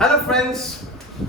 Hello friends,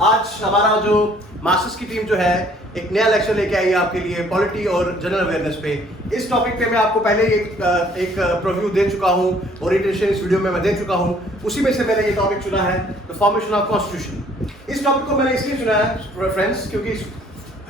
आज हमारा जो मास्टर्स की टीम जो है एक नया लेक्चर लेके आई है आपके लिए पॉलिटी और जनरल अवेयरनेस पे। इस टॉपिक पे मैं आपको पहले ही एक प्रीव्यू दे चुका हूँ, ओरिएंटेशन इस वीडियो में मैं दे चुका हूँ। उसी में से मैंने ये टॉपिक चुना है, द फॉर्मेशन ऑफ कॉन्स्टिट्यूशन। इस टॉपिक को मैंने इसलिए चुना है फ्रेंड्स क्योंकि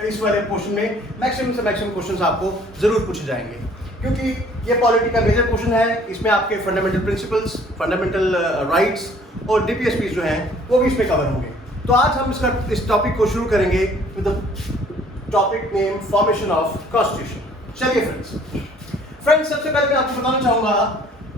इस वाले पोर्शन में मैक्सिमम से मैक्सिमम क्वेश्चंस आपको जरूर पूछे जाएंगे, क्योंकि ये पॉलिटी का मेजर क्वेश्चन है। इसमें आपके फंडामेंटल प्रिंसिपल्स, फंडामेंटल राइट्स और डीपीएसपी जो हैं वो भी इसमें कवर होंगे। तो आज हम इस टॉपिक को शुरू करेंगे with the topic name formation of constitution. चलिए फ्रेंड्स, सबसे पहले मैं आपको बताना चाहूंगा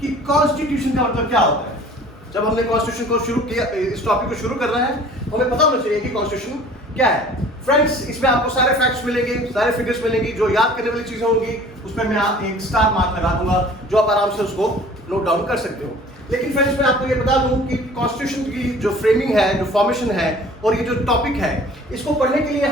कि कॉन्स्टिट्यूशन का मतलब क्या होता है। जब हमने कॉन्स्टिट्यूशन को शुरू किया, इस टॉपिक को शुरू करना है, तो हमें पता होना चाहिए कि कॉन्स्टिट्यूशन क्या है। फ्रेंड्स, इसमें आपको सारे फैक्ट्स मिलेंगे, सारे फिगर्स मिलेंगी, जो याद करने वाली चीजें होंगी उस पर मैं आप एक स्टार मार्क लगा दूंगा, जो आप आराम से उसको नोट डाउन कर सकते हो। लेकिन फ्रेंड्स, मैं आपको ये बता दूं कि कॉन्स्टिट्यूशन की जो फ्रेमिंग है, जो फॉर्मेशन है और ये जो टॉपिक है, इसको पढ़ने के लिए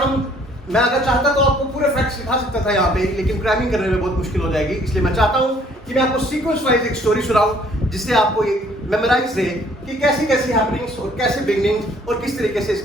मैं अगर चाहता तो आपको पूरे फैक्ट्स सिखा सकता था यहाँ पे, लेकिन क्रैमिंग करने में बहुत मुश्किल हो जाएगी। इसलिए मैं चाहता हूँ कि मैं आपको सीक्वेंस वाइज एक स्टोरी सुनाऊं, जिससे आपको ये मेमोराइज रहे कि कैसी कैसी हैपनिंग्स और कैसे बिगनिंग और किस तरीके से इस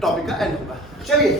टॉपिक का एंड होगा। चलिए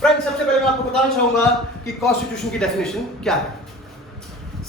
फ्रेंड्स, सबसे पहले मैं आपको बताना चाहूंगा कि कॉन्स्टिट्यूशन की डेफिनेशन क्या है।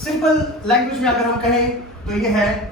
सिंपल लैंग्वेज में अगर हम कहें तो ये है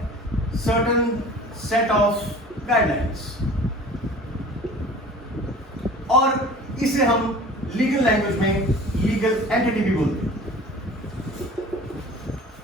सर्टेन सेट ऑफ गाइडलाइंस, और इसे हम लीगल लैंग्वेज में लीगल एंटिटी भी बोलते हैं।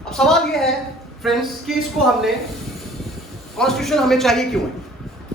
अब सवाल ये है फ्रेंड्स कि इसको कॉन्स्टिट्यूशन हमें चाहिए क्यों है,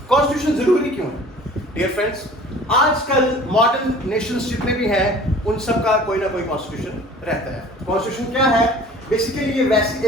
कॉन्स्टिट्यूशन जरूरी क्यों है। डियर फ्रेंड्स, आजकल मॉडर्न नेशंस जितने भी हैं उन सब का कोई ना कोई कॉन्स्टिट्यूशन रहता है। कॉन्स्टिट्यूशन क्या है? बेसिकली ये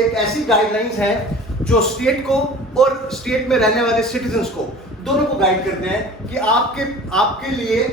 एक ऐसी गाइडलाइंस है जो स्टेट को और स्टेट में रहने वाले सिटीजन्स को दोनों को गाइड करते हैं कि आपके लिए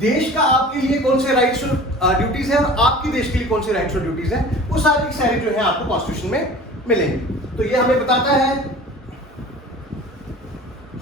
देश का आपके लिए कौन से राइट्स और ड्यूटीज है और आपके देश के लिए कौन से राइट्स और ड्यूटीज हैं, वो सारी की सारी जो है आपको कॉन्स्टिट्यूशन में मिलेंगे। तो ये हमें बताता है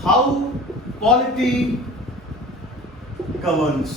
हाउ पॉलिटी गवर्न्स,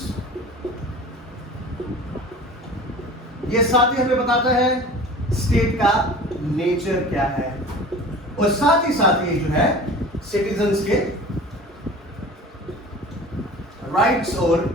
ये साथ ही हमें बताता है स्टेट का नेचर क्या है, और साथ ही ये जो है सिटीजन्स के राइट्स और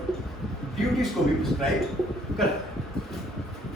ड्यूटीज को भी प्रिस्क्राइब करता है।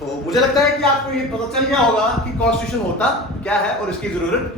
तो मुझे लगता है कि आपको ये पता चल गया होगा कि कॉन्स्टिट्यूशन होता क्या है और इसकी जरूरत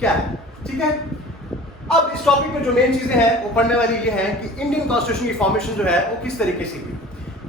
क्या है। ठीक है, अब इस टॉपिक में जो मेन चीजें हैं वो पढ़ने वाली ये है कि इंडियन कॉन्स्टिट्यूशन की फॉर्मेशन जो है वो किस तरीके से हुई,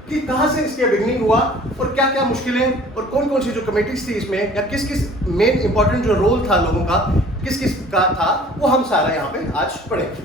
कि कहां से इसके बिगनिंग हुआ और क्या क्या मुश्किलें और कौन कौन सी जो कमेटीज थी इसमें, या किस किस मेन इंपॉर्टेंट जो रोल था लोगों का, किस किस का था, वो हम सारा यहाँ पे आज पढ़ेंगे।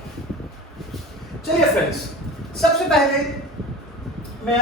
चलिए फ्रेंड्स, सबसे पहले मैं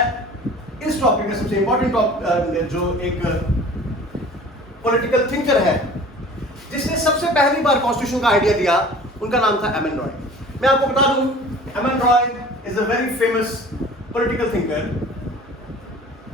इस टॉपिक में सबसे इंपॉर्टेंट जो एक पॉलिटिकल थिंकर है जिसने सबसे पहली बार कॉन्स्टिट्यूशन का आइडिया दिया, उनका नाम था एम एन रॉय। मैं आपको बता दूं, M N Roy is a very famous political thinker.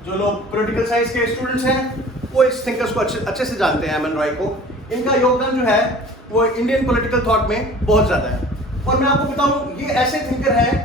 जो लोग पॉलिटिकल साइंस के स्टूडेंट्स हैं वो इस थिंकर्स को अच्छे से जानते हैं, एम एन रॉय को। इनका योगदान जो है वो इंडियन पॉलिटिकल थॉट में बहुत ज्यादा है। और मैं आपको बताऊं, ये ऐसे थिंकर है,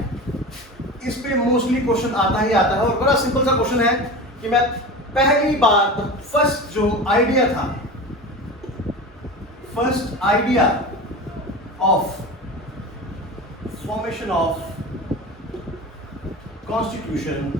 इस पे मोस्टली क्वेश्चन आता ही आता है, और बड़ा सिंपल सा क्वेश्चन है कि मैं पहली बार फर्स्ट जो आइडिया था, first idea of formation of constitution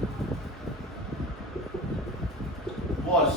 was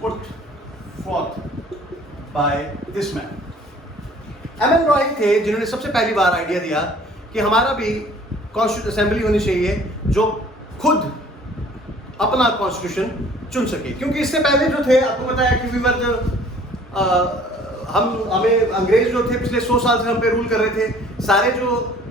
put forth by this man. M N Roy थे जिन्होंने सबसे पहली बार आइडिया दिया कि हमारा भी कॉन्स्टिट्यूशन असेंबली होनी चाहिए जो खुद अपना कॉन्स्टिट्यूशन चुन सके। क्योंकि इससे पहले जो थे, आपको पता है कि हमें अंग्रेज जो थे पिछले 100 साल से हम पे रूल कर रहे थे। सारे जो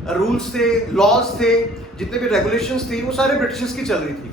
रूल्स थे, लॉज थे, जितने भी रेगुलेशंस थी, वो सारे ब्रिटिशर्स की चल रही थी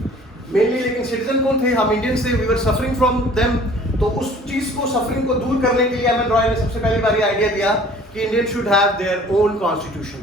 मेनली। लेकिन सिटीजन कौन थे? हम इंडियंस थे। We were suffering from them. तो उस चीज को, सफरिंग को दूर करने के लिए एम एन रॉय ने सबसे पहली बार आइडिया दिया कि Indian should have their own constitution.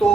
तो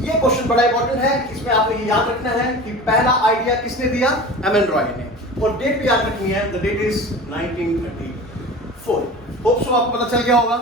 ये क्वेश्चन बड़ा इंपॉर्टेंट है, इसमें आपको ये याद रखना है कि पहला आइडिया किसने दिया? एम एन रॉय ने। और डेट भी याद रखनी है, the date is 1934। Hope so आपको पता चल गया होगा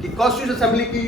कि कॉन्स्टिट्यूशन असेंबली की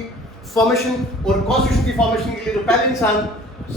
फॉर्मेशन और कॉन्स्टिट्यूशन की फॉर्मेशन के लिए जो पहले इंसान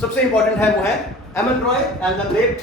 सबसे इंपॉर्टेंट है वो है M N Roy, and the date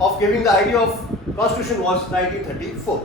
of giving the idea of constitution was 1934.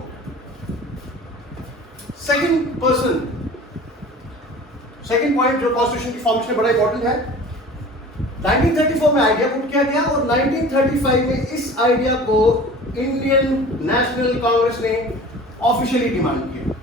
Second person second point जो कॉन्स्टिट्यूशन की फॉर्मेशन में बड़ा इंपॉर्टेंट है, 1934 में आइडिया पुट किया गया और 1935 में इस आइडिया को इंडियन नेशनल कांग्रेस ने ऑफिशियली डिमांड किया।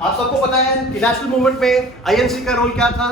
आप सबको पता है कि नेशनल मूवमेंट में आईएनसी का रोल क्या था।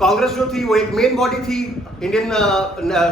कांग्रेस जो थी वो एक मेन बॉडी थी इंडियन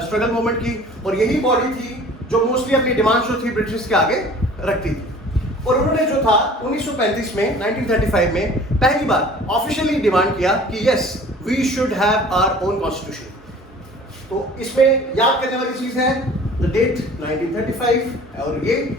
स्ट्रगल मूवमेंट की, और यही बॉडी थी जो मोस्टली अपनी डिमांड जो थी ब्रिटिश के आगे रखती थी। और उन्होंने जो था 1935 में 1935 में पहली बार ऑफिशियली डिमांड किया कि yes we should have our own constitution. तो इसमें याद करने वाली चीज है द डेट 1935, और ये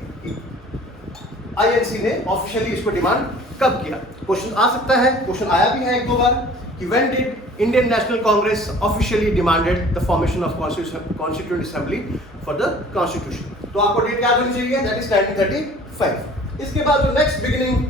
आईएनसी ने ऑफिशियली इसको डिमांड कब किया। क्वेश्चन आ सकता है, क्वेश्चन आया भी है एक दो बार कि when did Indian national Congress officially demanded the formation of constituent assembly for the constitution. तो आपको डेट याद होनी चाहिए, दैट इज 1935। इसके बाद जो नेक्स्ट बिगिनिंग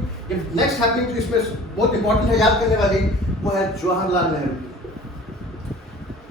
नेक्स्ट हैपनिंग जो इसमें बहुत इंपॉर्टेंट है याद करने वाली, वो है जवाहरलाल नेहरू।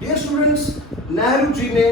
डियर स्टूडेंट्स, नेहरू जी ने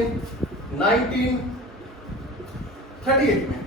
1938 में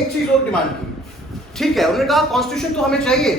एक चीज और डिमांड की। ठीक है, उन्होंने कहा कॉन्स्टिट्यूशन तो हमें चाहिए,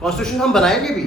कॉन्स्टिट्यूशन हम बनाएंगे भी,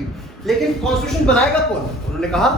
लेकिन कॉन्स्टिट्यूशन बनाएगा कौन? उन्होंने कहा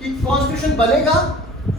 कि कॉन्स्टिट्यूशन बनेगा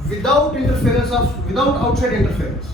without interference of without outside interference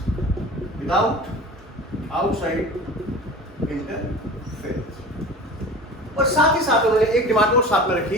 और साथ ही साथ उन्होंने एक डिमांड और साथ में रखी,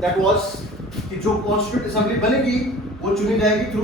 दैट वाज कि जो कॉन्स्टिट्यूएंट असेंबली बनेगी वो चुनी जाएगी through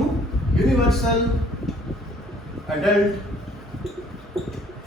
universal adult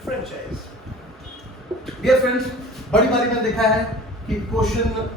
franchise. Dear friends, बड़ी बारी में देखा है कि क्वेश्चन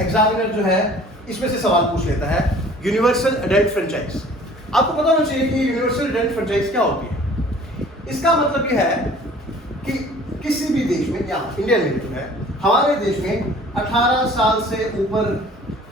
एग्जामिनर जो है इसमें से सवाल पूछ लेता है यूनिवर्सल एडल्ट फ्रेंचाइज। आपको पता होना चाहिए कि यूनिवर्सल एडल्ट फ्रेंचाइज क्या होती है। इसका मतलब यह है कि किसी भी देश में, या इंडिया में जो है, हमारे देश में 18 साल से ऊपर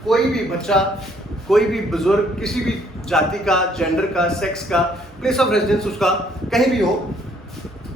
कोई भी बच्चा, कोई भी बुजुर्ग, किसी भी जाति का, जेंडर का, सेक्स का, प्लेस ऑफ रेजिडेंस उसका कहीं भी हो,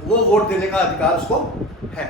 वो वोट देने का अधिकार उसको है।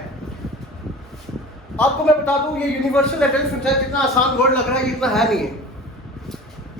आपको मैं बता दूं, ये यूनिवर्सल एडल्ट फ्रेंचाइज इतना आसान वर्ड लग रहा है, ये इतना है नहीं है।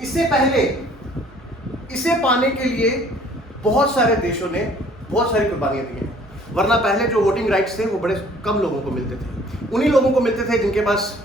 इससे पहले इसे पाने के लिए बहुत सारे देशों ने बहुत सारी कुर्बानियां दी हैं, वरना पहले जो वोटिंग राइट्स थे वो बड़े कम लोगों को मिलते थे। उन्हीं लोगों को मिलते थे जिनके पास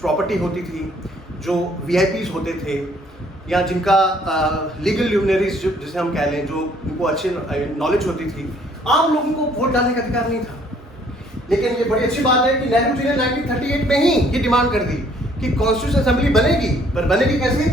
प्रॉपर्टी होती थी, जो वीआईपीज होते थे, या जिनका लीगल ल्यूमिनरीज जिसे हम कह लें, जो उनको अच्छी नॉलेज होती थी। आम लोगों को वोट डालने का अधिकार नहीं था। लेकिन ये बड़ी अच्छी बात है कि नेहरू जी ने 1938 में ही ये डिमांड कर दी कि कॉन्स्टिट्यूशन असेंबली बनेगी, पर बनेगी कैसे?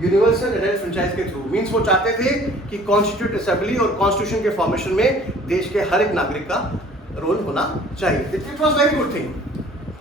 यूनिवर्सल एडल्ट फ्रेंचाइज के थ्रू। मींस वो चाहते थे कि कॉन्स्टिट्यूट असेंबली और कॉन्स्टिट्यूशन के फॉर्मेशन में देश के हर एक नागरिक का रोल होना चाहिए। It was very good thing.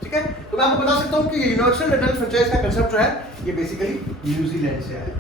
ठीक है, तो मैं आपको बता सकता हूँ कि ये यूनिवर्सल एडल्ट फ्रेंचाइज का कंसेप्ट जो है ये बेसिकली न्यूजीलैंड से आया है।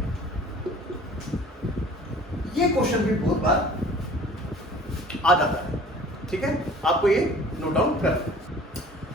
ये क्वेश्चन भी बहुत बार आ जाता है। ठीक है, आपको ये नोट डाउन करना।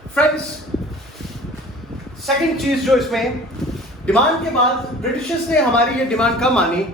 फ्रेंड्स, सेकंड चीज जो इसमें, डिमांड के बाद ब्रिटिशर्स ने हमारी ये डिमांड कब मानी,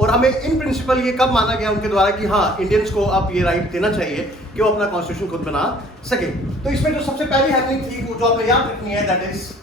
और हमें इन प्रिंसिपल ये कब माना गया उनके द्वारा कि हाँ इंडियंस को अब ये राइट देना चाहिए कि it वो अपना कॉन्स्टिट्यूशन खुद बना सके। तो इसमें जो सबसे पहली हैपनिंग थी वो जो आपने याद रखनी है, that is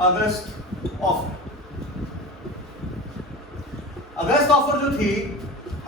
August offer. August offer जो थी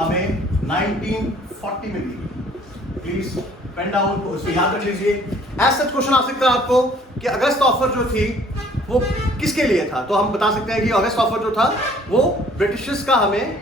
हमें 1940 में दी। प्लीज पेन डाउन, उसको याद रख लीजिए। एज सच क्वेश्चन आ सकता है आपको कि अगस्त ऑफर जो थी वो किसके लिए था। तो हम बता सकते हैं कि अगस्त ऑफर जो था वो ब्रिटिशर्स का हमें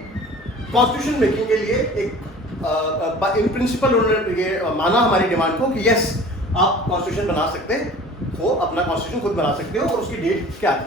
कॉन्स्टिट्यूशन मेकिंग के लिए एक इन प्रिंसिपल उन्होंने ये माना हमारी डिमांड को कि यस आप कॉन्स्टिट्यूशन बना सकते हो, अपना कॉन्स्टिट्यूशन खुद बना सकते हो, और उसकी डेट क्या थी।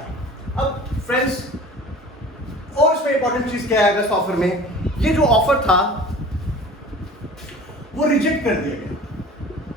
अब फ्रेंड्स, और इसमें इंपॉर्टेंट चीज क्या है अगस्त ऑफर में, ये जो ऑफर था वो रिजेक्ट कर दिया गया।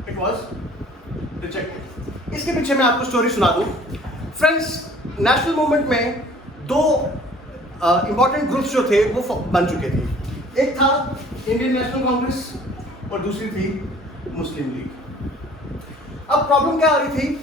It was rejected. इसके पीछे मैं आपको स्टोरी सुना दूं। फ्रेंड्स, नेशनल मूवमेंट में दो इंपॉर्टेंट ग्रुप्स जो थे वो बन चुके थे। एक था इंडियन नेशनल कांग्रेस और दूसरी थी मुस्लिम लीग। अब प्रॉब्लम क्या आ रही थी,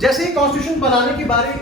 जैसे ही कॉन्स्टिट्यूशन बनाने की बारी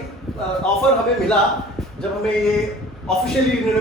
ऑफर हमें मिला, जब हमें ये ऑफिशियली इन्होंने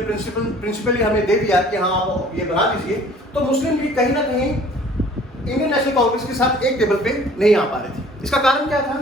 प्रिंसिपली हमें दे दिया कि हाँ आप ये बना दीजिए, तो मुस्लिम लीग कहीं ना कहीं इंडियन नेशनल कांग्रेस के साथ एक टेबल पे नहीं आ पा रहे थे। इसका कारण क्या था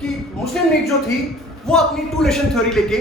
कि मुस्लिम लीग जो थी वो अपनी टू नेशन थ्योरी लेके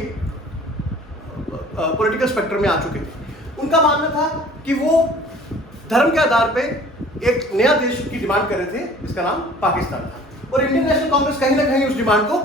पॉलिटिकल स्पेक्ट्रम में आ चुके थे। उनका मानना था कि वो धर्म के आधार पे एक नया देश की डिमांड कर रहे थे, जिसका नाम पाकिस्तान था, और इंडियन नेशनल कांग्रेस कहीं ना कहीं उस डिमांड को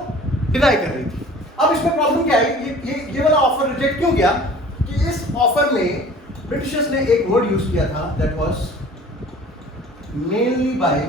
डिनाई कर रही थी। अब इसमें प्रॉब्लम क्या है, ये वाला ऑफर रिजेक्ट क्यों किया कि इस ऑफर में ब्रिटिशर्स ने एक वर्ड यूज किया था, that was mainly by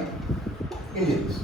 Indians.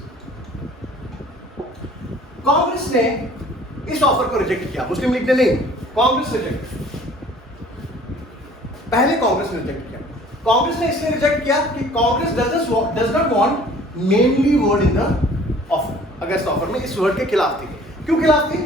Congress ने इस ऑफर को रिजेक्ट किया, मुस्लिम लीग ने नहीं, कांग्रेस रिजेक्ट। पहले कांग्रेस ने रिजेक्ट किया। कांग्रेस ने इसलिए रिजेक्ट किया कि Congress does not want mainly word in the offer, against offer में इस वर्ड के खिलाफ थी। क्यों खिलाफ थी?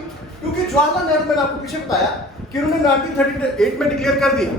क्योंकि जवाहरलाल नेहरू, मैंने आपको पीछे बताया कि उन्होंने 1938 में डिक्लेयर कर दिया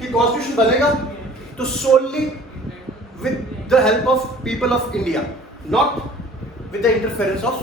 कि कॉन्स्टिट्यूशन बनेगा तो solely with the help of people of India, not with the interference of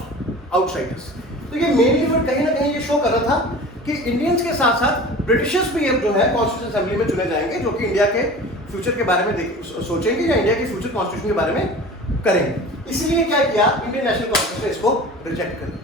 outsiders. तो ये मेनली वर्ड कहीं ना कहीं ये शो कर रहा था कि इंडियंस के साथ साथ ब्रिटिशर्स भी जो है कॉन्स्टिट्यूशन असेंबली में चुने जाएंगे, जो कि इंडिया के फ्यूचर के बारे में सोचेंगे या इंडिया के फ्यूचर कॉन्स्टिट्यूशन के बारे में करेंगे। इसलिए क्या किया, इंडियन नेशनल कांग्रेस ने इसको रिजेक्ट कर दिया।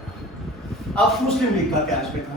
अब मुस्लिम लीग का क्या इसमें था?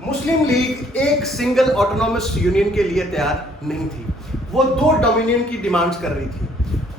मुस्लिम लीग एक सिंगल ऑटोनॉमस यूनियन के लिए तैयार नहीं थी, वो 2 डोमिनियन की डिमांड्स कर रही थी।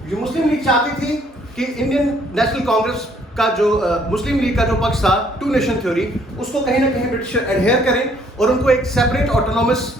ये मुस्लिम लीग चाहती थी कि इंडियन नेशनल कांग्रेस का जो मुस्लिम लीग का जो पक्ष था, 2 नेशन थ्योरी, उसको कहीं ना कहीं ब्रिटिश एडहेयर करें और उनको एक सेपरेट ऑटोनॉमस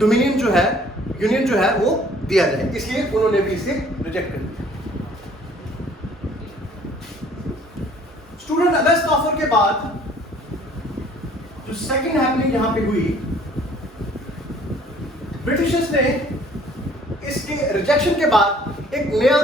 डोमिनियन जो है, यूनियन जो है, वो दिया जाए। इसलिए उन्होंने भी इसे रिजेक्ट कर दिया। स्टूडेंट, अगस्त ऑफर के बाद जो सेकंड हैपनिंग यहां पे हुई, ब्रिटिशर्स ने इसके रिजेक्शन के बाद एक नया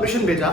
मिशन भेजा,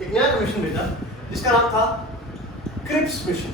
एक नया कमीशन भेजा, जिसका नाम था क्रिप्स मिशन।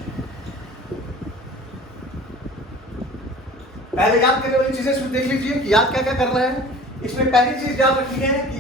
पहले याद करने वाली चीजें इसमें देख लीजिए कि याद क्या क्या करना है। इसमें पहली चीज याद रखनी है कि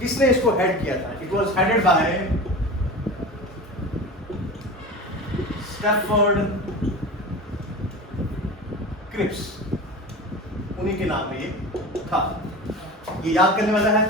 किसने इसको हेड किया था। It was headed by Stafford Cripps, उन्हीं के नाम पे ये था। ये याद करने वाला है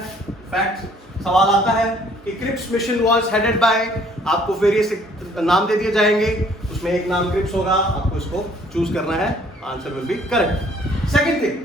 फैक्ट। सवाल आता है कि Cripps mission was headed by, आपको वेरियस नाम दे दिए जाएंगे, उसमें एक नाम क्रिप्स होगा, आपको इसको चूज करना है, answer will be correct. Second thing,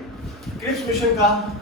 Cripps mission का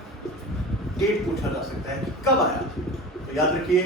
डेट पूछा जा सकता है कि कब आया, तो याद रखिए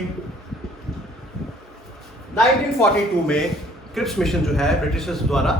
1942 में क्रिप्स मिशन जो है ब्रिटिशर्स द्वारा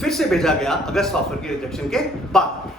फिर से भेजा गया अगस्त ऑफर के रिजेक्शन के बाद।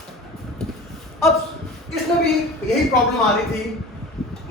अब इसमें भी यही प्रॉब्लम आ रही थी,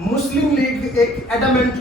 मुस्लिम लीग एक एडमेंट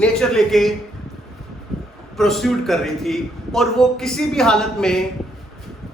नेचर लेके प्रोसीड कर रही थी और वो किसी भी हालत में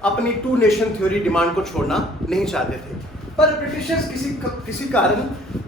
अपनी 2 नेशन थ्योरी डिमांड को छोड़ना नहीं चाहते थे। पर ब्रिटिशर्स किसी कारण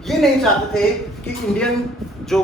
ये नहीं चाहते थे कि इंडियन जो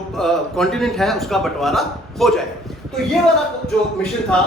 कॉन्टिनेंट है उसका बंटवारा हो जाए। तो ये वाला जो मिशन था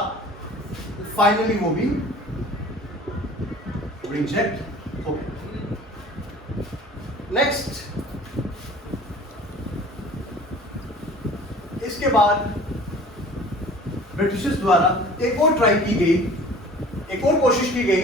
फाइनली वो भी रिजेक्ट हो गया। नेक्स्ट, इसके बाद ब्रिटिशर्स द्वारा एक और ट्राई की गई, एक और कोशिश की गई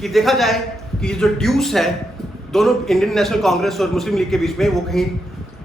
कि देखा जाए कि जो ड्यूस है दोनों इंडियन नेशनल कांग्रेस और मुस्लिम लीग के बीच में वो कहीं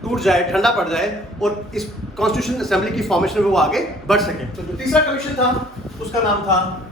टूट जाए, ठंडा पड़ जाए और इस कॉन्स्टिट्यूशन असेंबली की फॉर्मेशन में वो आगे बढ़ सके। तो जो तीसरा कमीशन था उसका नाम था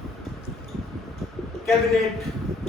कैबिनेट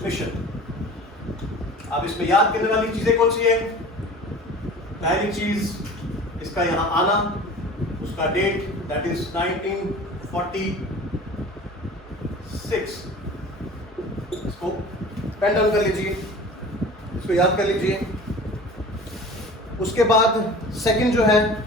मिशन। अब इसमें याद करने वाली चीजें कौन सी है? पहली चीज इसका यहां आना, उसका डेट दैट इज 1946, इसको पेन डाउन कर लीजिए, इसको याद कर लीजिए। उसके बाद सेकंड जो है,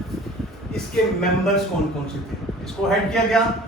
इसके मेंबर्स कौन कौन से थे, इसको हेड किया गया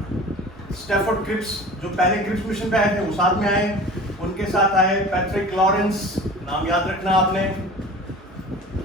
स्टैफोर्ड क्रिप्स, जो पहले क्रिप्स मिशन पे आए थे वो साथ में आए, उनके साथ आए पैट्रिक लॉरेंस, नाम याद रखना आपने,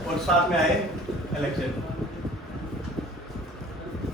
और साथ में आए अलेक्जेंडर।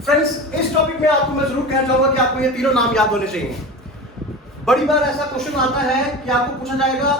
फ्रेंड्स, इस टॉपिक में आपको मैं जरूर कहना चाहूंगा कि आपको ये तीनों नाम याद होने चाहिए। बड़ी बार ऐसा क्वेश्चन आता है कि आपको पूछा जाएगा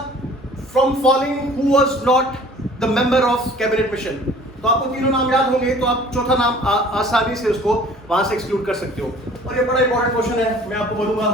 from following who was not the member of cabinet mission, तो आपको तीनों नाम याद होंगे तो आप चौथा नाम आसानी से उसको वहां से एक्सक्लूड कर सकते हो। और ये बड़ा इंपॉर्टेंट क्वेश्चन है, मैं आपको बोलूंगा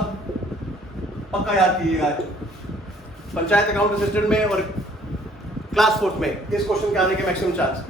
पक्का याद कीजिएगा। पंचायत अकाउंट असिस्टेंट में और क्लास 4 में इस क्वेश्चन के आने के मैक्सिमम चांस।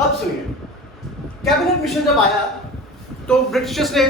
अब सुनिए, कैबिनेट मिशन जब आया तो ब्रिटिशर्स ने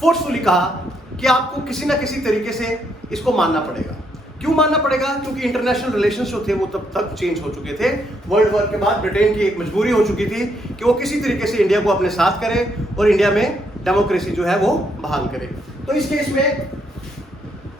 फोर्सफुली कहा कि आपको किसी ना किसी तरीके से इसको मानना पड़ेगा। क्यों मानना पड़ेगा? क्योंकि इंटरनेशनल रिलेशंस जो थे वो तब तक चेंज हो चुके थे। वर्ल्ड वॉर के बाद ब्रिटेन की एक मजबूरी हो चुकी थी कि वो किसी तरीके से इंडिया को अपने साथ करे और इंडिया में डेमोक्रेसी जो है वो बहाल करे। तो इस केस में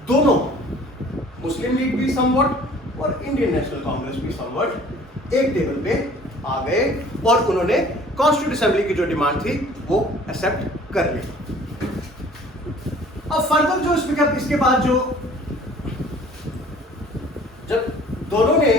दोनों, मुस्लिम लीग भी समवट और इंडियन नेशनल कांग्रेस भी समवट एक टेबल पे आ गए और उन्होंने कॉन्स्टिट्यूंट असेंबली की जो डिमांड थी वो एक्सेप्ट कर ली। अब फर्दर जो इसके बाद जो जब दोनों ने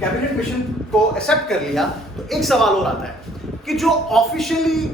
कैबिनेट मिशन को एक्सेप्ट कर लिया तो एक सवाल और आता है कि जो ऑफिशियली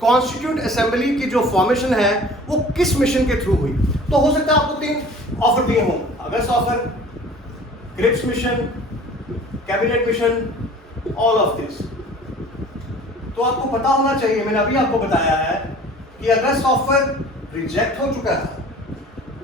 कॉन्स्टिट्यूंट असेंबली की जो फॉर्मेशन है वो किस मिशन के थ्रू हुई। तो हो सकता है आपको 3 ऑफर दिए हों, August offer, Cripps mission, cabinet mission, all of this. तो आपको पता होना चाहिए, मैंने अभी आपको बताया है कि अगस्त ऑफर रिजेक्ट हो चुका था,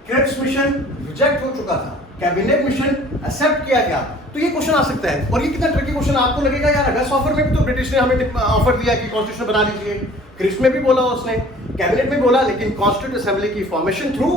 क्रिप्स मिशन रिजेक्ट हो चुका था, कैबिनेट मिशन एक्सेप्ट किया गया। तो ये क्वेश्चन आ सकता है और ये कितना ट्रिकी क्वेश्चन आपको लगेगा यार, अगस्त ऑफर में भी तो ब्रिटिश ने हमें ऑफर दिया कि कॉन्स्टिट्यूशन बना लीजिए, क्रिप्स में भी बोला उसने, कैबिनेट में बोला, लेकिन कॉन्स्टिट्यूंट असेंबली की फॉर्मेशन थ्रू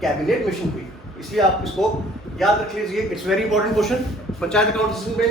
कैबिनेट मिशन हुई। इसलिए आप इसको याद रख लीजिए, it's very important question. Panchayat अकाउंटेशन में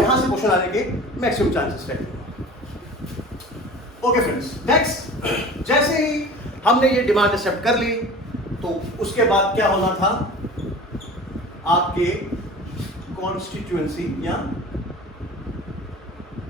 यहां से क्वेश्चन आने के मैक्सिमम चांसेस रहते हैं। ओके फ्रेंड्स, नेक्स्ट, जैसे ही हमने ये डिमांड एक्सेप्ट कर ली तो उसके बाद क्या होना था, आपके कॉन्स्टिट्यूएंसी या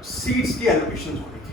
सीट्स की एलोकेशन होनी थी,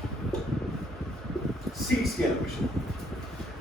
सीट्स की एलोकेशन।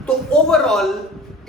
तो ओवरऑल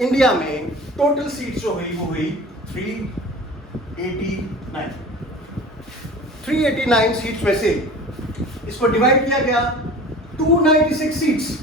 इंडिया में टोटल सीट्स जो हुई वो हुई 389 सीट्स में से इसको डिवाइड किया गया 296 सीट्स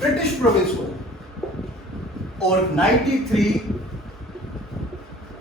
ब्रिटिश प्रोविंस को और 93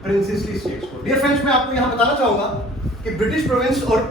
प्रिंसेसली स्टेट्स को। डियर फ्रेंड्स, मैं आपको यहां बताना चाहूंगा कि ब्रिटिश प्रोविंस और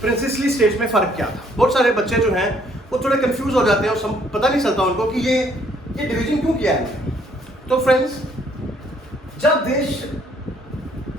प्रिंसेसली स्टेट्स में फर्क क्या था। बहुत सारे बच्चे जो हैं वो थोड़े कंफ्यूज हो जाते हैं और पता नहीं चलता उनको कि ये डिवीजन क्यों किया है। तो फ्रेंड्स, जब देश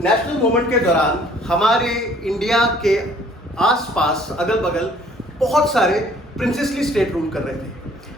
नेशनल मूवमेंट के दौरान हमारे इंडिया के आसपास अगल बगल बहुत सारे प्रिंसेसली स्टेट रूल कर रहे थे।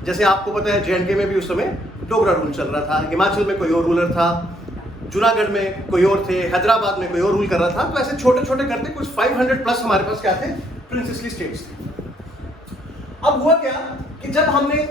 जैसे आपको पता है J&K में भी उस समय डोगरा रूल चल रहा था, हिमाचल में कोई और रूलर था, जूनागढ़ में कोई और थे, हैदराबाद में कोई और रूल कर रहा था। तो ऐसे छोटे छोटे करते कुछ 500 प्लस हमारे पास क्या थे, प्रिंसेसली स्टेट्स थे। अब हुआ क्या कि जब हमने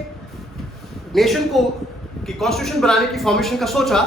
नेशन को की कॉन्स्टिट्यूशन बनाने की फॉर्मेशन का सोचा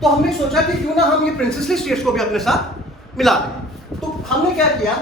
तो हमने सोचा कि क्यों ना हम ये प्रिंसेसली स्टेट्स को भी अपने साथ मिला दें। तो हमने क्या किया,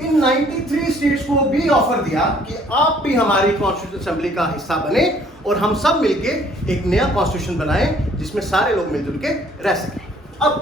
इन 93 स्टेट्स को भी ऑफर दिया कि आप भी हमारी कॉन्स्टिट्यूशन असेंबली का हिस्सा बने और हम सब मिलके एक नया कॉन्स्टिट्यूशन बनाएं जिसमें सारे लोग मिलजुल के रह सकें। अब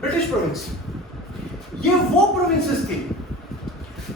ब्रिटिश प्रोविंस, ये वो प्रोविंसेस थी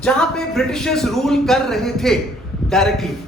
जहां पे ब्रिटिशर्स रूल कर रहे थे डायरेक्टली।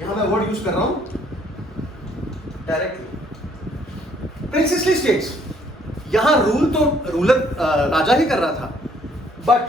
यहां मैं वर्ड यूज कर रहा हूं, डायरेक्टली। प्रिंसेसली स्टेट्स, यहां रूल तो रूलर राजा ही कर रहा था, बट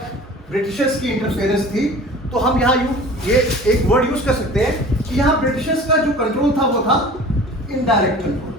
ब्रिटिशर्स की इंटरफेरेंस थी। तो हम यहां ये एक वर्ड यूज कर सकते हैं कि यहां ब्रिटिशर्स का जो कंट्रोल था वो था इनडायरेक्ट कंट्रोल।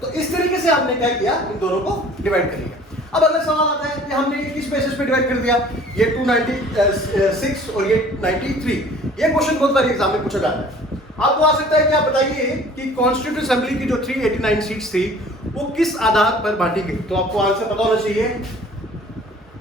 तो इस तरीके से आपने क्या किया, इन दोनों को डिवाइड कर लिया। अब अगला सवाल आता है कि हमने ये किस बेसिस पे डिवाइड कर दिया, ये 296 और ये 93। ये क्वेश्चन बहुत बार एग्जाम में पूछा जाता है। आपको आ सकता है कि आप बताइए कि कॉन्स्टिट्यूंट असेंबली की जो 389 सीट्स थी वो किस आधार पर बांटी गई। तो आपको आंसर पता होना चाहिए,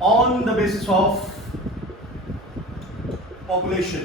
on the basis of population.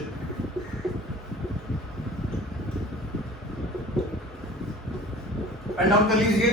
Pen down कर लीजिए,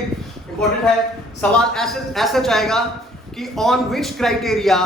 इंपॉर्टेंट है सवाल। ऐसा जाएगा कि on which criteria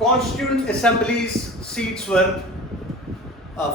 constituent assemblies seats were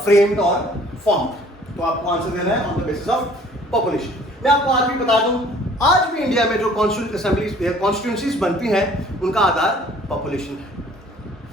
framed और फॉर्म्ड। तो आपको आंसर देना है on the basis of population. मैं आपको आज भी बता दूं, आज भी इंडिया में जो कॉन्स्टिट्यूंट असेंबलीज कॉन्स्टिट्यूंसीज बनती हैं उनका आधार पॉपुलेशन है।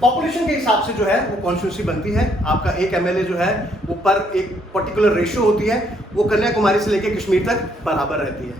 पॉपुलेशन के हिसाब से जो है वो कॉन्स्टिट्यूंसी बनती है। आपका एक एमएलए जो है वो पर एक पर्टिकुलर रेशियो होती है, वो कन्याकुमारी से लेकर कश्मीर तक बराबर रहती है।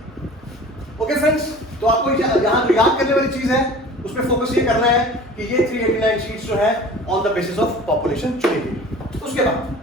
ओके फ्रेंड्स, तो आपको यहाँ जो याद करने वाली चीज है उस पर फोकस ये करना है कि ये 389 सीट्स जो है on the basis of population चुनी गई। उसके बाद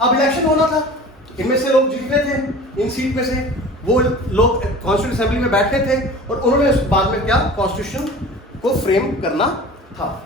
अब इलेक्शन होना था, इनमें से लोग जीतने थे, इन सीट में से वो लोग कॉन्स्टिट्यूंट असेंबली में बैठे थे और उन्होंने बाद में क्या कॉन्स्टिट्यूशन को फ्रेम करना था।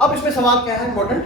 अब इसमें सवाल क्या है इंपॉर्टेंट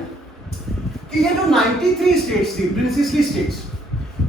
93 स्टेट्स थी, प्रिंसेसली स्टेट्स,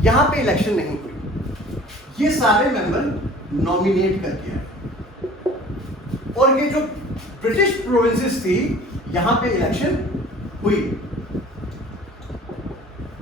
यहां पे इलेक्शन नहीं हुई। ये सारे मेंबर नॉमिनेट करके आए। और ये जो ब्रिटिश प्रोविंसेस थी, यहां पे इलेक्शन हुई।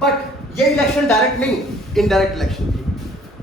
बट ये इलेक्शन डायरेक्ट नहीं, इनडायरेक्ट इलेक्शन थी।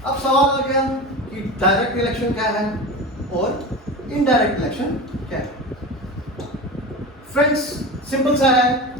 अब सवाल आ गया कि डायरेक्ट इलेक्शन क्या है और इनडायरेक्ट इलेक्शन क्या है। फ्रेंड्स, सिंपल सा है,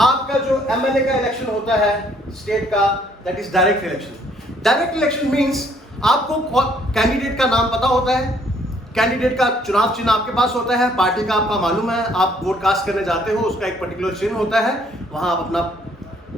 आपका जो एमएलए का इलेक्शन होता है स्टेट का, that is direct election. Direct election means आपको कैंडिडेट का नाम पता होता है, कैंडिडेट का चुनाव चिन्ह आपके पास होता है, पार्टी का आपका मालूम है, आप वोट कास्ट करने जाते हो, उसका एक पर्टिकुलर चिन्ह होता है, वहां आप अपना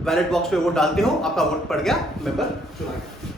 बैलेट बॉक्स पे वोट डालते हो, आपका वोट पड़ गया, मेंबर चुना गया।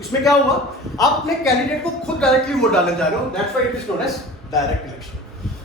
इसमें क्या हुआ, आप अपने कैंडिडेट को खुद डायरेक्टली वोट डालने जा रहे हो, that's why it is known as direct election.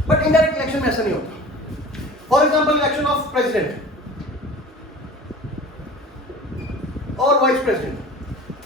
But indirect election में ऐसा नहीं होता। For example, election of president और वाइस प्रेसिडेंट,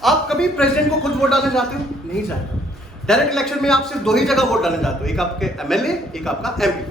आप कभी प्रेसिडेंट को खुद वोट डालने जाते हो? नहीं जाते। डायरेक्ट इलेक्शन में आप सिर्फ दो ही जगह वोट डालने जाते हो, एक आपके एमएलए, एक आपका एमपी।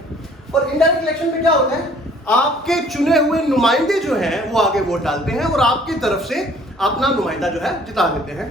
और इनडायरेक्ट इलेक्शन में क्या होता है, आपके चुने हुए नुमाइंदे जो हैं वो आगे वोट डालते हैं और आपकी तरफ से अपना नुमाइंदा जो है जिता देते हैं,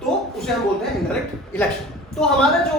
तो उसे हम बोलते हैं इनडायरेक्ट इलेक्शन। तो हमारा जो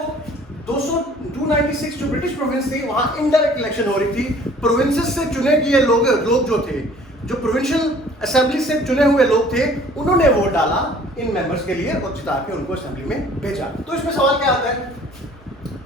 296 जो ब्रिटिश प्रोविंस थी, वहां इनडायरेक्ट इलेक्शन हो रही थी। प्रोविंसेस से चुने गए लोग जो थे, जो प्रोविंशियल असेंबली से चुने हुए लोग थे, उन्होंने वोट डाला इन मेंबर्स के लिए और जिता के उनको असेंबली में भेजा। तो इसमें सवाल क्या आता है,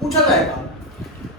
पूछा जाएगा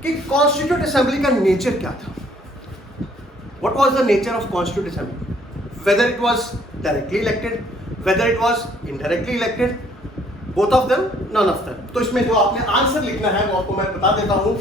कि कॉन्स्टिट्यूट असेंबली का नेचर क्या था। What was the nature of Constituent Assembly? Whether it was directly elected, whether it was indirectly elected, both of them, none of them. तो इसमें जो आपने आंसर लिखना है वो आपको मैं बता देता हूँ।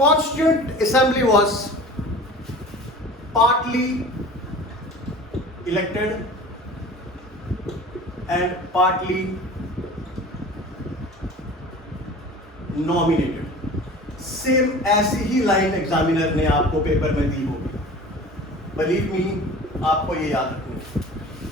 Constituent Assembly was partly elected and partly nominated. Same ऐसी ही लाइन एग्जामिनर ने आपको पेपर में दी होगी, बिलीव मी, आपको ये याद रखनी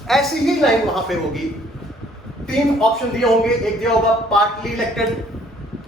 है। ऐसी ही लाइन वहां पे होगी। 3 ऑप्शन दिए होंगे, एक दिया होगा पार्टली इलेक्टेड,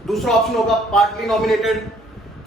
दूसरा ऑप्शन होगा पार्टली नॉमिनेटेड,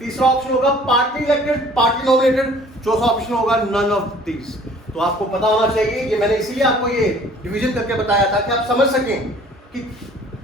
तीसरा ऑप्शन होगा पार्टली इलेक्टेड पार्टली नॉमिनेटेड, चौथा ऑप्शन होगा नन ऑफ दीज। तो आपको पता होना चाहिए, ये मैंने इसीलिए आपको ये डिवीजन करके बताया था कि आप समझ सकें कि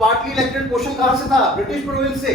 पार्टली इलेक्टेड पोर्शन कहां से था, ब्रिटिश प्रोविंस से,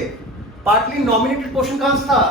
पार्टली नॉमिनेटेड पोर्शन कहां से था,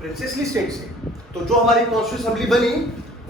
प्रिंसेसली स्टेट से। तो जो हमारी कॉन्स्टिट्यूशन असेंबली बनी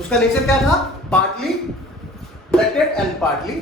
उसका नेचर क्या था, partly elected and partly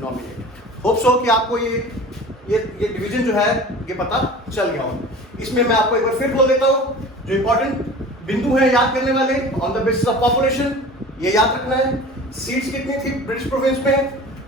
nominated. Hope so कि आपको ये डिवीजन जो है ये पता चल गया हो। इसमें मैं आपको एक बार फिर बोल देता हूँ, जो इंपॉर्टेंट बिंदु है याद करने वाले, on the basis of population ये याद रखना है, सीट्स कितनी थी ब्रिटिश प्रोविंस में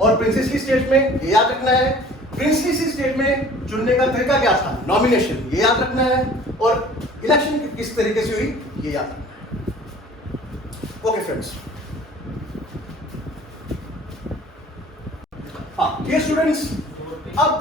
और प्रिंसेसली स्टेट में ये याद रखना है, प्रिंसली स्टेट में चुनने का तरीका क्या था, नॉमिनेशन, ये याद रखना है, और इलेक्शन किस तरीके से हुई ये याद रखना है। ओके फ्रेंड्स, हाँ ये स्टूडेंट्स, अब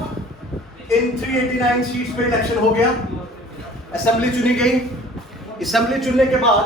इन 389 सीट्स पे इलेक्शन हो गया, असेंबली चुनी गई। असेंबली चुनने के बाद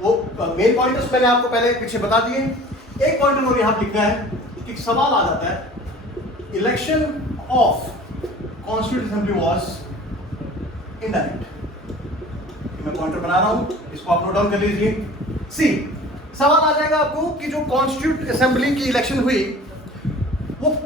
वो मेन पॉइंटर्स मैंने आपको पहले पीछे बता दिए। एक पॉइंटर और यहां लिखना है कि सवाल आ जाता है, election of constituent assembly was indirect. मैं पॉइंटर बना रहा हूं, इसको आप नोट डाउन कर लीजिए। सी, सवाल आ जाएगा आपको कि जो कॉन्स्टिट्यूएंट असेंबली की इलेक्शन हुई वो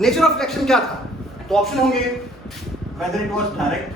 नेचर ऑफ इलेक्शन क्या था। तो ऑप्शन होंगे, whether it was direct,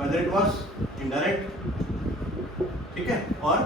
whether it was indirect, ठीक है, और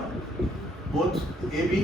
बोथ ए बी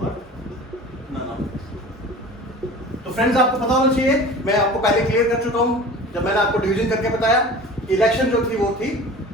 और नन ऑफ। तो फ्रेंड्स आपको पता होना चाहिए, मैं आपको पहले क्लियर कर चुका हूं जब मैंने आपको डिवीजन करके बताया, इलेक्शन जो थी वो थी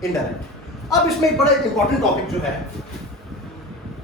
इनडायरेक्ट। अब इसमें एक बड़ा इंपॉर्टेंट टॉपिक जो है,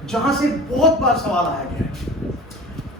जहां से बहुत बार सवाल आया गया है,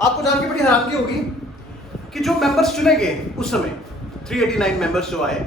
आपको जान के बड़ी हैरानी होगी कि जो मेंबर्स चुने गए उस समय 389 मेंबर्स जो आए,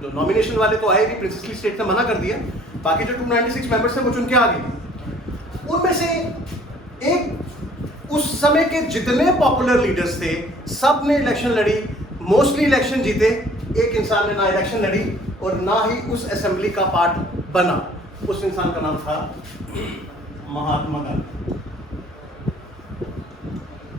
जो नॉमिनेशन वाले तो आए नहीं, प्रिंसेसली स्टेट ने मना कर दिया, बाकी जो 296 मेंबर्स थे वो चुन के आ गए। उनमें से एक, उस समय के जितने पॉपुलर लीडर्स थे सब ने इलेक्शन लड़ी, मोस्टली इलेक्शन जीते। एक इंसान ने ना इलेक्शन लड़ी और ना ही उस असेंबली का पार्ट बना। उस इंसान का नाम था Mahatma Gandhi.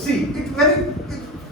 See it very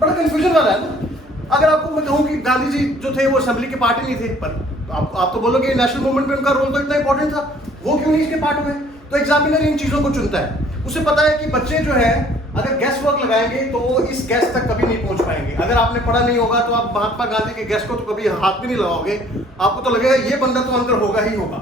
बड़ा कंफ्यूजन वाला है ना। अगर आपको मैं कहूं कि गांधी जी जो थे वो असेंबली के पार्ट ही नहीं थे, पर आप तो बोलोगे नेशनल मूवमेंट में उनका रोल तो इतना इंपॉर्टेंट था, वो क्यों नहीं इसके पार्ट हुए? तो एग्जामिनर इन चीजों को चुनता है। उसे पता है कि बच्चे जो है अगर गैस वर्क लगाएंगे तो वो इस गैस तक कभी नहीं पहुंच पाएंगे। अगर आपने पढ़ा नहीं होगा तो आप महात्मा गांधी के गैस को तो कभी हाथ भी नहीं लगाओगे, आपको तो लगेगा ये बंदा तो अंदर होगा ही होगा।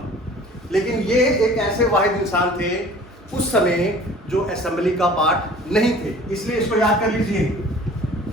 लेकिन ये एक ऐसे वाहिद इंसान थे उस समय जो असेंबली का पार्ट नहीं थे, इसलिए इसको याद कर लीजिए।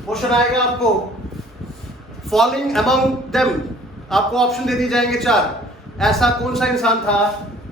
क्वेश्चन आएगा आपको, फॉलोइंग अमंग देम, आपको ऑप्शन दे दिए जाएंगे 4। ऐसा कौन सा इंसान था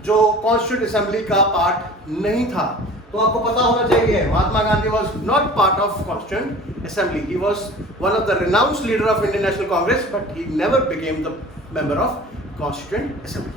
जो कॉन्स्टिट्यूंट असेंबली का पार्ट नहीं था? तो आपको पता होना चाहिए Mahatma Gandhi was not part of constituent assembly. He was one of the renowned leader of Indian national congress, but he never became the member of constituent assembly.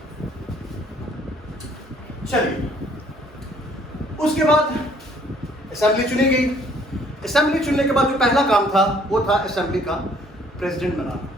चलिए, उसके बाद असेंबली चुनी गई। असेंबली चुनने के बाद जो पहला काम था वो था असेंबली का प्रेसिडेंट बनाना।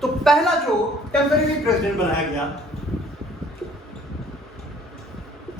तो पहला जो टेम्परेरी प्रेसिडेंट बनाया गया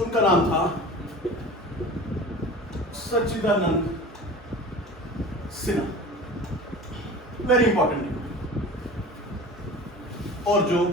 उनका नाम था Sachchidanand Sinha. Very important name. और जो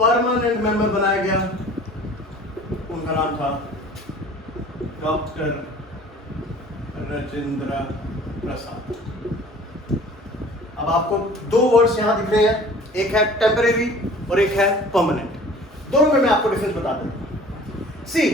परमानेंट मेंबर बनाया गया उनका नाम था डॉक्टर राजेंद्र प्रसाद। अब आपको दो वर्ड्स यहां दिख रहे हैं, एक है टेम्परेरी और एक है परमानेंट। दोनों में मैं आपको डिफरेंस बता दूं। सी,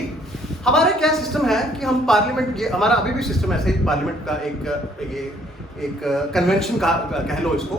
हमारे क्या सिस्टम है कि हम पार्लियामेंट, ये हमारा अभी भी सिस्टम ऐसे ही, पार्लियामेंट का एक कन्वेंशन का कह लो इसको।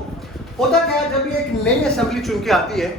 होता क्या है, जब ये एक नई असेंबली चुन के आती है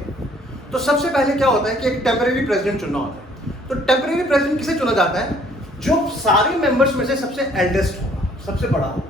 तो सबसे पहले क्या होता है कि एक टेम्परेरी प्रेसिडेंट चुनना होता है। तो टेम्परेरी प्रेसिडेंट किसे चुना जाता है? जो सारे मेंबर्स में से सबसे एल्डेस्ट होगा, सबसे बड़ा होगा।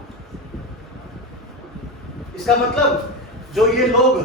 इसका मतलब जो ये लोग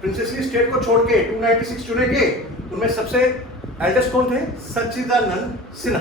प्रिंसेसली स्टेट को छोड़ के 296 चुने गए, उनमें सबसे एल्डेस्ट कौन थे? सच्चिदानंद सिन्हा।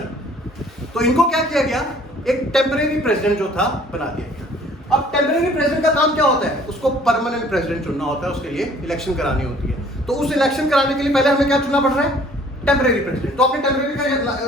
तो इनको क्या किया गया? एक टेम्परेरी प्रेसिडेंट जो था बना दिया गया। अब टेम्परेरी प्रेसिडेंट का काम क्या होता है? उसको परमानेंट प्रेसिडेंट चुनना होता है, उसके लिए इलेक्शन करानी होती है। तो उस इलेक्शन कराने के लिए पहले हमें क्या चुनना पड़ रहा है? Temporary president. तो आपने टेम्परेरी का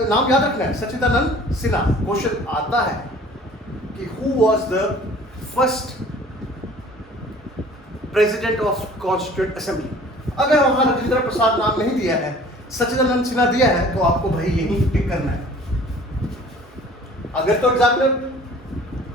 नाम याद रखना है, सच्चिदानंद सिन्हा। क्वेश्चन आता है कि who was the first president of constituent assembly? अगर वहां राजेंद्र प्रसाद नाम नहीं दिया है, सच्चिदानंद सिन्हा दिया है, तो आपको भाई यही टिक करना है। अगर तो एग्जामिनर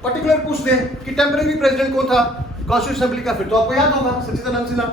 पर्टिकुलर पूछ दे कि टेम्परेरी प्रेसिडेंट कौन था कॉन्स्टिट्यूंट असेंबली का, फिर तो आपको याद होगा सच्चिदानंद सिन्हा।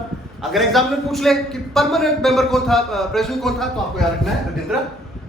अगर एग्जामिनर पूछ ले कि परमानेंट मेंबर कौन था, प्रेसिडेंट कौन था, तो आपको याद रखना है राजेंद्र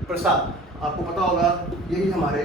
प्रसाद। आपको पता होगा यही हमारे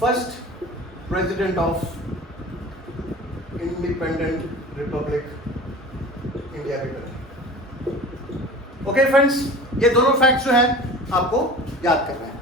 first president of independent Republic India के थे। ओके फ्रेंड्स, ये दोनों फैक्ट्स जो है आपको याद करना है।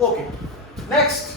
Okay, next.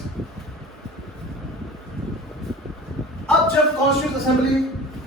अब जब कॉन्स्टिट्यूंट असेंबली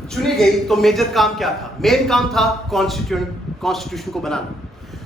चुनी गई तो मेजर काम क्या था? मेन काम था कॉन्स्टिट्यूशन को बनाना।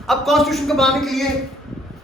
अब कॉन्स्टिट्यूशन को बनाने के लिए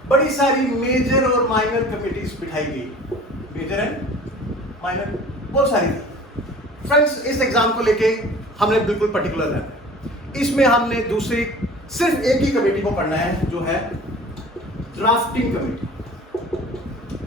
बड़ी सारी मेजर और माइनर कमिटीज बिठाई गई। मेजर एंड माइनर बहुत सारी थी। फ्रेंड्स, इस एग्जाम को लेके हमने बिल्कुल पर्टिकुलर रहना है। इसमें हमने दूसरी सिर्फ एक ही कमेटी को पढ़ना है, जो है ड्राफ्टिंग कमेटी।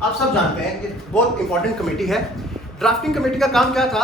आप सब जानते हैं ये बहुत इंपॉर्टेंट कमेटी है। ड्राफ्टिंग कमेटी का काम क्या था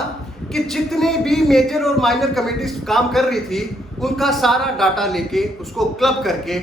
कि जितने भी मेजर और माइनर कमेटीज काम कर रही थी उनका सारा डाटा लेके उसको क्लब करके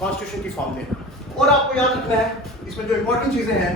कॉन्स्टिट्यूशन की फॉर्म देना। और आपको याद रखना है इसमें जो इंपॉर्टेंट चीजें हैं,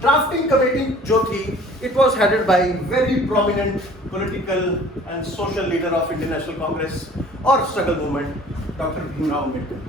ड्राफ्टिंग कमेटी जो थी, it was headed by very prominent political and social leader of Indian national congress और struggle movement, doctor Bhimrao Ambedkar.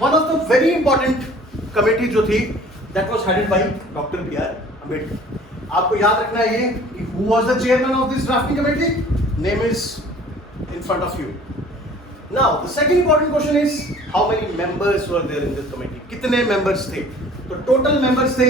One of the very important committee जो थी, that was headed by doctor B R Ambedkar. आपको याद रखना है ये कि who was the chairman of this drafting committee? Name is in front of you. Now the second important question is how many members were there in this committee? कितने members थे? तो total members थे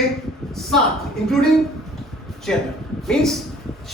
7 including chairman, means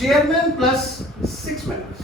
chairman plus 6 members.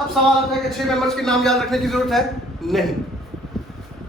अब सवाल आता है कि 6 members के नाम याद रखने की जरूरत है? नहीं।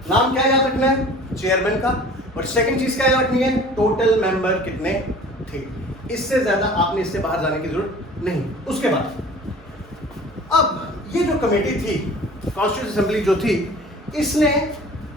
नाम क्या याद रखना है? चेयरमैन का। और सेकंड चीज क्या याद रखनी है? टोटल मेंबर कितने थे। इससे ज्यादा आपने इससे बाहर जाने की जरूरत नहीं। उसके बाद अब ये जो कमेटी थी, कॉन्स्टिट्यूशन असेंबली जो थी, इसने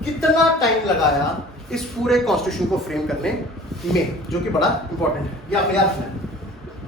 कितना टाइम लगाया इस पूरे कॉन्स्टिट्यूशन को फ्रेम करने में, जो कि बड़ा इंपॉर्टेंट है, ये आपने याद रखना।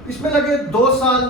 इसमें लगे 2 साल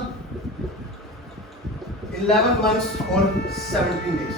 11 मंथ्स और 17 डेज।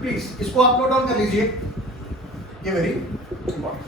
प्लीज इसको आप नोट डाउन कर लीजिए, ये वेरी इंपॉर्टेंट।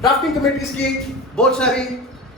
ड्राफ्टिंग कमेटीज की बहुत सारी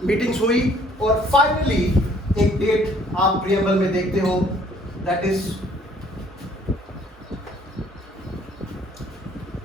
मीटिंग्स हुई और फाइनली एक डेट आप प्रियम्बल में देखते हो, दैट इज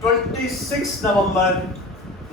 26 नवंबर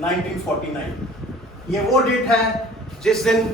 1949। ये वो डेट है जिस दिन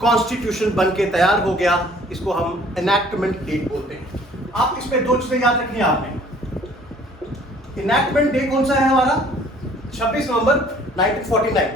कॉन्स्टिट्यूशन बन के तैयार हो गया। इसको हम एनैक्टमेंट डेट बोलते हैं। आप इसमें 2 चीजें याद रखनी है आपने। इनैक्टमेंट डे कौन सा है हमारा? 26 नवंबर 1949,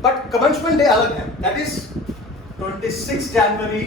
बट कमेंसमेंट डे अलग है, that is 26 January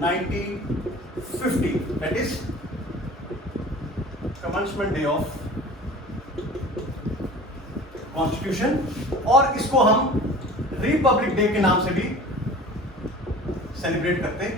1950, that is commencement day of constitution, और इसको हम रिपब्लिक डे के नाम से भी सेलिब्रेट करते हैं।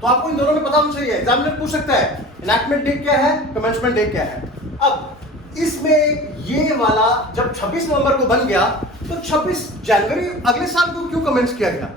तो आपको इन दोनों में पता होना चाहिए, एग्जामिनर पूछ सकता है इनैक्टमेंट डे क्या है, कमेंसमेंट डे क्या है। अब इसमें ये वाला जब 26 नवंबर को बन गया तो 26 जनवरी अगले साल को क्यों कमेंस किया गया?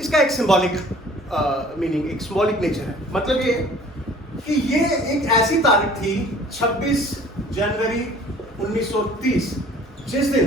इसका एक सिंबॉलिक मीनिंग, एक सिंबॉलिक नेचर है। मतलब ये कि ये एक ऐसी तारीख थी 26 जनवरी 1930 जिस दिन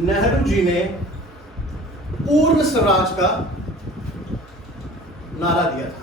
नेहरू जी ने पूर्ण स्वराज का नारा दिया था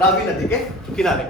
रावी नदी के किनारे।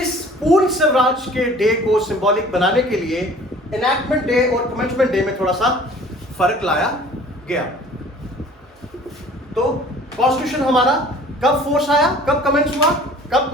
इस पूर्ण स्वराज के डे को सिंबॉलिक बनाने के लिए एनैक्टमेंट डे और कमेंसमेंट डे में थोड़ा सा फर्क लाया गया। तो कॉन्स्टिट्यूशन हमारा कब फोर्स आया, कब कमेंस हुआ, कब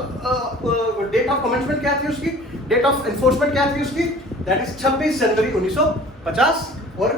डेट ऑफ कमेंसमेंट क्या थी उसकी, डेट ऑफ एनफोर्समेंट क्या थी उसकी, दैट इज 26 जनवरी 1950, और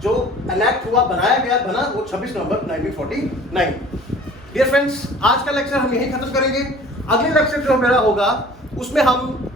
जो एनैक्ट हुआ, बनाया गया, बना वो 26 नवंबर 1949। डियर फ्रेंड्स, आज का लेक्चर हम यहीं खत्म करेंगे। अगले लेक्चर जो मेरा होगा उसमें हम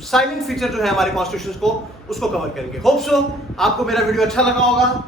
साइनिंग फीचर जो है हमारे कॉन्स्टिट्यूशन को, उसको कवर करेंगे। होप सो आपको मेरा वीडियो अच्छा लगा होगा।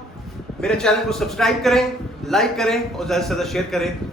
मेरे चैनल को सब्सक्राइब करें, लाइक करें और ज़्यादा से ज़्यादा शेयर करें।